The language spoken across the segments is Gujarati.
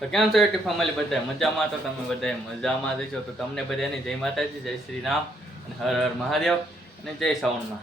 તો કેમ છો યુટ્યુબ ફેમિલી બધા મજામાં? તો તમે બધા મજામાં જશો તો તમને બધાને જય માતાજી, જય શ્રી રામ અને હર હર મહાદેવ અને જય શ્રાવણમાં.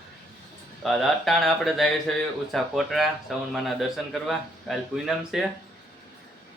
તો આ અટાણે આપણે જઈએ છીએ ઉષા કોટડા શ્રાવણમાંના દર્શન કરવા. કાલ પૂનમ છે.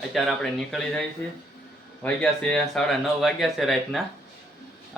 અત્યારે આપણે નીકળી જઈએ છીએ. વાગ્યા છે 9:30 વાગ્યા છે રાતના.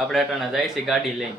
આપણે અટાણે જઈએ છીએ ગાડી લઈને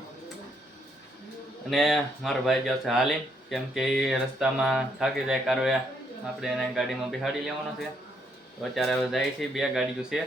અને મારો ભાઈ ગયો છે હાલીને, કેમ કે એ રસ્તામાં થાકી જાય કારવ્યા આપણે એને ગાડીમાં બેસાડી લેવાનો છે. તો અત્યારે હવે જાય છે. 2 ગાડીઓ છે,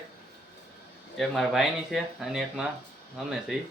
એક મારા ભાઈની છે અને એકમાં અમે છીએ.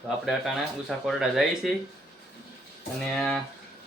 તો આપણે અટાણે ઉષા કોટડા જઈએ છીએ અને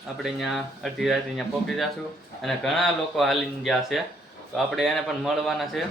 આપણે અહીંયા અડધી રાતે અહીંયા પહોંચી જઈશું અને ઘણા લોકો હાલીને ગયા છે તો આપણે એને પણ મળવાના છે.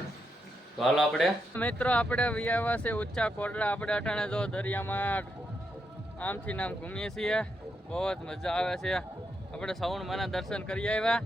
તો હાલો આપણે મિત્રો આપણે આવ્યા છે ઉષા કોટડા. આપણે અટાણે જો દરિયામાં આમથી નામ ઘૂમીએ છીએ, બહુ જ મજા આવે છે. આપણે શ્રાવણમાંના દર્શન કરી આવ્યા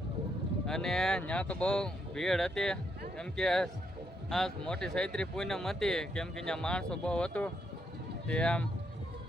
અને ત્યાં તો બહુ ભીડ હતી, કેમ કે આ મોટી ચૈત્રી પૂનમ હતી, કેમ કે ત્યાં માણસો બહુ હતું. તે આમ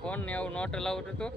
ફોનને એવું નોટ અલાઉડ હતું.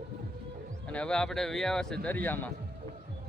અને હવે આપણે આવ્યા છે દરિયામાં.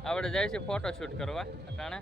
આપણે જઈએ છીએ ફોટોશૂટ કરવા અટાણે.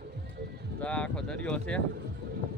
તો આ આખો દરિયો છે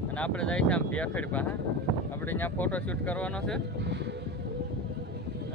અને આપણે જઈએ છીએ આમ ભેખડી પાસે. આપણે ત્યાં ફોટોશૂટ કરવાનો છે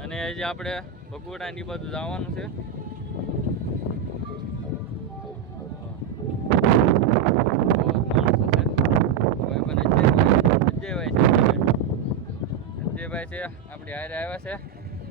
અને હજી આપણે ભગોડાની બધું જવાનું છે. અજયભાઈ છે આપણી હારે આવ્યા છે,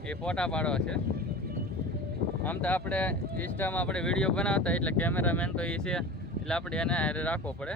એ ફોટા પાડવા છે. આમ તો આપણે ઇન્સ્ટામાં આપણે વિડીયો બનાવતા એટલે કેમેરામેન તો એ છે, એટલે આપણે એને હારે રાખવો પડે.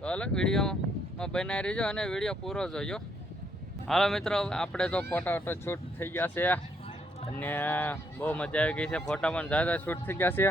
તો અલગ વિડીયોમાં બનાવી રહીજો અને વિડીયો પૂરો જોજો. હાલો મિત્રો, આપણે તો ફોટા શૂટ થઈ ગયા છે અને બહુ મજા આવી ગઈ છે. ફોટા પણ ઝાઝા શૂટ થઈ ગયા છે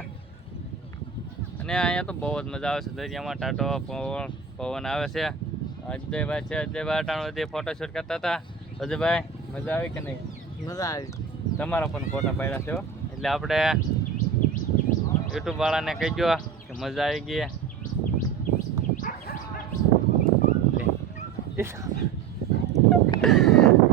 અને અહીંયા તો બહુ જ મજા આવે છે. દરિયામાં ટાટો પવન આવે છે. અજયભાઈ છે, અજયભાઈ અટાણ બધી ફોટોશૂટ કરતા હતા. અજયભાઈ મજા આવી કે નહીં? મજા આવી. તમારા પણ ફોટા પાડ્યા છે એટલે આપણે યુટ્યુબ વાળાને કહીજો કે મજા આવી ગઈ.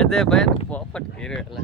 અજયભાઈ પોપટ કર્યો એટલે.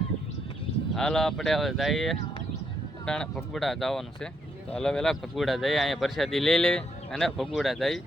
હાલો આપણે હવે જઈએ અટાણે ભગુડા જવાનું છે. તો હાલો પેલા ભગુડા જઈએ, અહીંયા પ્રસાદી લઈ લેવી અને ભગુડા જઈએ.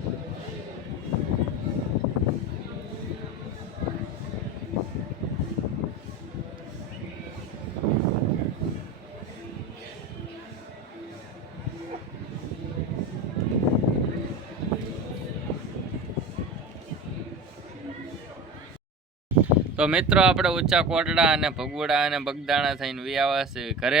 તો મિત્રો આપણે ઉષા કોટડા અને ભગોડા અને બગદાણા થઈને વિયાવા છે ઘરે.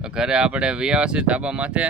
તો ઘરે આપણે વિયાવા છે ધાબા માથે.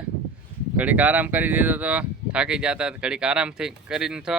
ઘડીક આરામ કરી દીધો તો થાકી જતા, ઘડીક આરામ કરીને તો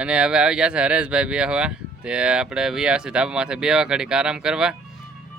અને હવે આવી જશે હરેશભાઈ બેહવા. તે આપણે વિયાવા છે ધાબા માથે બેહવા, ઘડીક આરામ કરવા.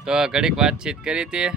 તો ઘડીક વાતચીત કરી હતી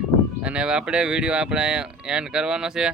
અને હવે આપણે વિડીયો આપણે એન્ડ કરવાનો છે.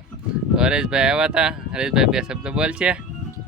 તો હરેશભાઈ આવ્યા હતા. હરેશભાઈ 2 શબ્દ બોલ છે.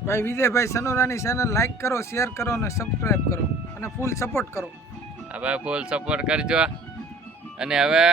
ભાઈ વિજયભાઈ સનોરાની ચેનલ લાઈક કરો, શેર કરો અને સબસ્ક્રાઇબ કરો અને ફૂલ સપોર્ટ કરો. હવે ફૂલ સપોર્ટ કરજો. અને હવે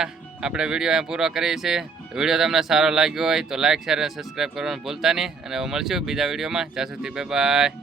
આપણે વિડીયો અહીં પૂરો કરીએ છીએ. વિડીયો તમને સારો લાગ્યો હોય તો લાઈક, શેર અને સબસ્ક્રાઈબ કરવાનું ભૂલતા નહીં. અને હવે મળશું બીજા વિડીયોમાં. ત્યાં સુધી બાય બાય.